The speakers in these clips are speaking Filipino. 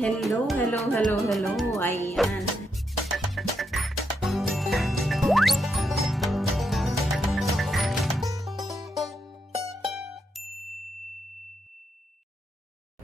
Hello, hello, hello, hello. Ayan.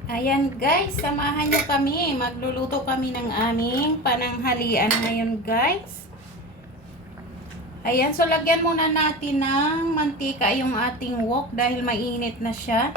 Ayan guys, samahan nyo kami. Magluluto kami ng aming pananghalian ngayon guys. Ayan, so lagyan muna natin ng mantika yung ating wok dahil mainit na siya.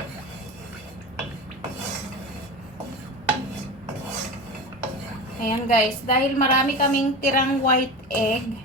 Ayan guys, dahil marami kaming tirang white egg,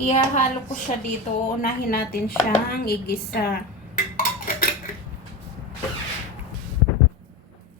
ihahalo ko siya dito. Unahin natin siyang igisa.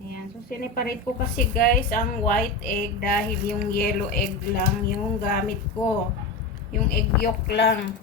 Ayan, so sineparate ko kasi guys ang white egg dahil yung yellow egg lang yung gamit ko. Yung egg yolk lang.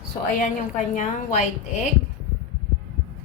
So ayan yung kanyang white egg.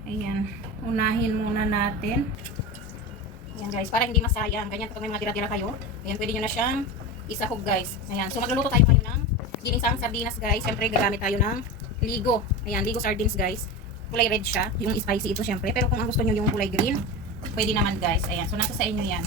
Ayan, unahin muna natin. Ayan guys, para hindi masayang. Ganyan kapag may mga tira-tira kayo. Ayan, pwede nyo na siyang isahog guys. Ayan, so magluluto tayo ngayon ng ginisang sardinas guys. Siyempre gagamit tayo ng ligo. Ayan, ligo sardines guys. Kulay red siya. Yung spicy ito siyempre. Pero kung ang gusto nyo yung kulay green, pwede naman guys. Ayan, so nasa sa inyo yan.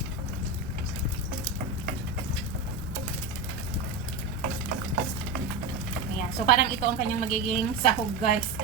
Ayan, so parang ito ang kanyang magiging sahog guys.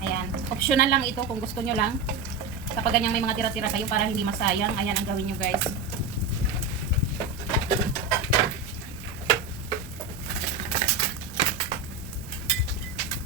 Ayan, optional lang ito kung gusto nyo lang. Kapag ganyang may mga tira-tira kayo para hindi masayang, ayan ang gawin nyo guys.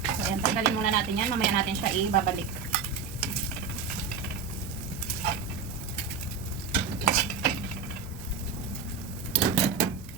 So ayan, tanggalin muna natin yan. Mamaya natin siya ibabalik.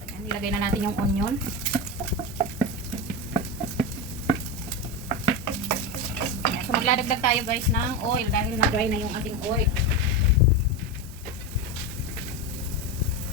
Ayan, nilagay na natin yung onion. So magladagdag tayo guys ng oil dahil na-dry na yung ating oil.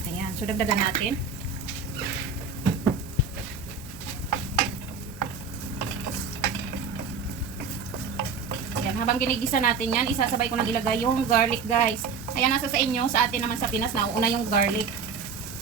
Ayan, so dagdagan natin. Ayan, habang ginigisa natin yan, isasabay ko nang ilagay yung garlic guys. Ayan, nasa sa inyo, sa atin naman sa Pinas, nauna yung garlic.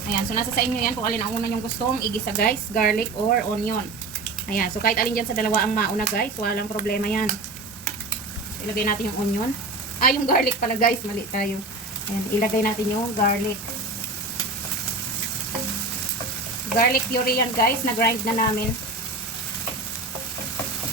Ayan, so nasa sa inyo yan kung alin ang una yung gustong igisa guys, garlic or onion. Ayan, so kahit alin dyan sa dalawa ang mauna guys, walang problema yan. Ilagay natin yung onion. Yung garlic pala guys. Mali tayo. Ayan, ilagay natin yung garlic. Garlic puree yan guys. Na-grind na namin.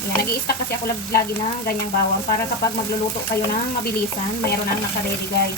Ayan, nag-i-stack kasi ako lagi ng ganyang bawang para kapag magluluto kayo ng mabilisan, mayroon nang naka-ready guys.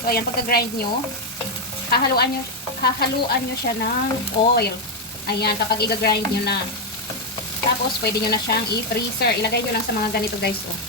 So ayan, pagka-grind nyo, hahaluan nyo siya ng oil. Ayan, kapag i-grind nyo na. Tapos, pwede nyo na siyang i-freezer. Ilagay nyo lang sa mga ganito guys. Oh.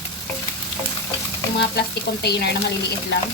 Yung mga plastic container na maliliit lang.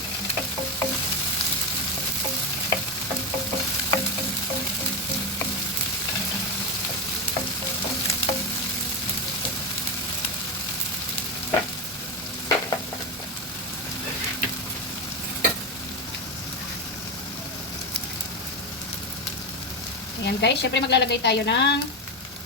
Ayan guys, syempre maglalagay tayo ng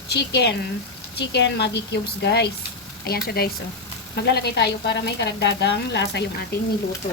chicken Maggi cubes guys. Ayan siya guys, oh. Maglalagay tayo para may karagdagang lasa yung ating niluto.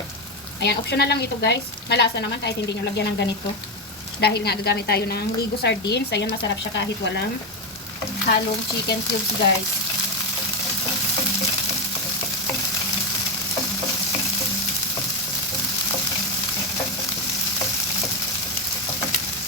Ayan, optional lang ito guys. Malasa naman kahit hindi nyo lagyan ng ganito. Dahil nga gagamit tayo ng ligo sardines. Ayan, masarap siya kahit walang halong chicken cubes guys.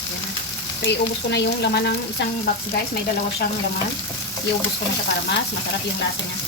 Ayan. So, iubos ko na yung laman ng isang box guys. May dalawa siyang laman. Iubos ko na siya para mas masarap yung lasa niya.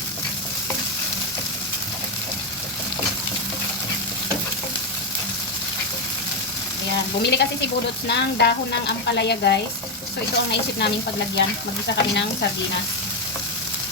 Ayan, bumili kasi si Budots ng dahon ng ampalaya guys. So ito ang naisip namin paglagyan. Mag-isa kami ng sardinas.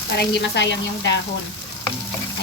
Para hindi masayang yung dahon.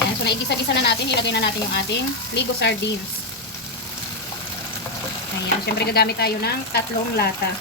Ayan, so naigisa-gisa na natin. Ilagay na natin yung ating ligo sardines. Ayan, syempre gagamit tayo ng 3 lata.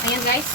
Ayan guys.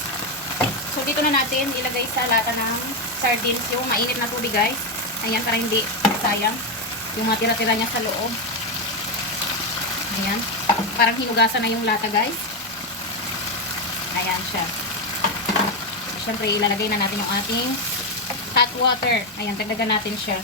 So dito na natin ilagay sa lata ng sardines yung mainit na tubig guys. Ayan, para hindi sayang yung mga tira-tira niya sa loob. Ayan. Parang hinugasan na yung lata guys. Ayan siya. Siyempre ilalagay na natin yung ating hot water. Ayan, dagdagan natin siya.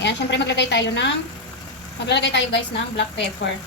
Ayan, syempre maglalagay tayo guys ng black pepper.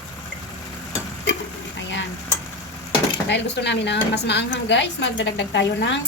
Ayan. Dahil gusto namin na mas maanghang guys, magdadagdag tayo ng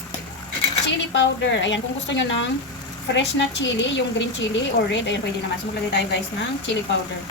chili powder. Ayan, kung gusto nyo ng fresh na chili, yung green chili or red, ayan pwede naman. So maglagay tayo guys ng chili powder.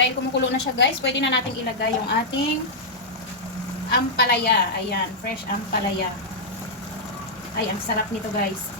Dahil kumukulo na siya guys, pwede na natin ilagay yung ating ampalaya. Ayan, fresh ampalaya. Ay, ang sarap nito guys.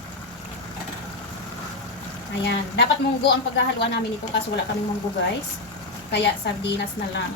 Ayan, dapat munggo ang paghahaluan namin nito kasi wala kaming munggo guys. Kaya sardinas na lang.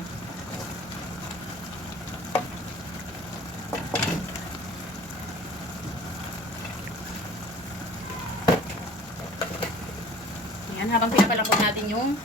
Ayan, habang pinapalambot natin yung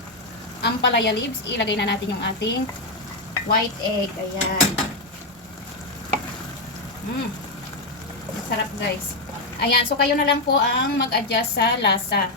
ampalaya leaves, ilagay na natin yung ating white egg. Ayan. Sarap guys. Ayan, so kayo na lang po ang mag-adjust sa lasa.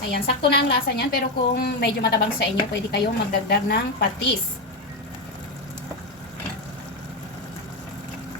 Ayan, sakto na ang lasa niyan, pero kung medyo matabang sa inyo, pwede kayong magdagdag ng patis.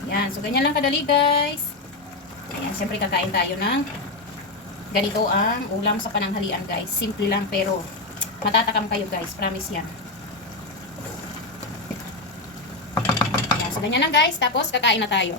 Ayan, so ganyan lang kadali guys. Ayan, siyempre kakain tayo ng ganito ang ulam sa pananghalian guys. Simple lang pero matatakam kayo guys, promise yan. Ayan, so ganyan lang guys, tapos kakain na tayo.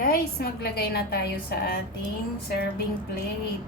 Guys, maglagay na tayo sa ating serving plate.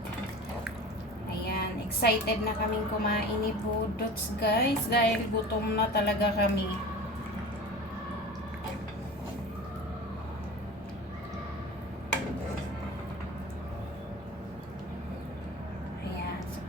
Ayan, excited na kaming kumain ni Budots guys, dahil gutom na talaga kami.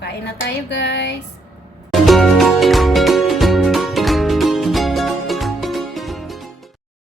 Kain na tayo guys.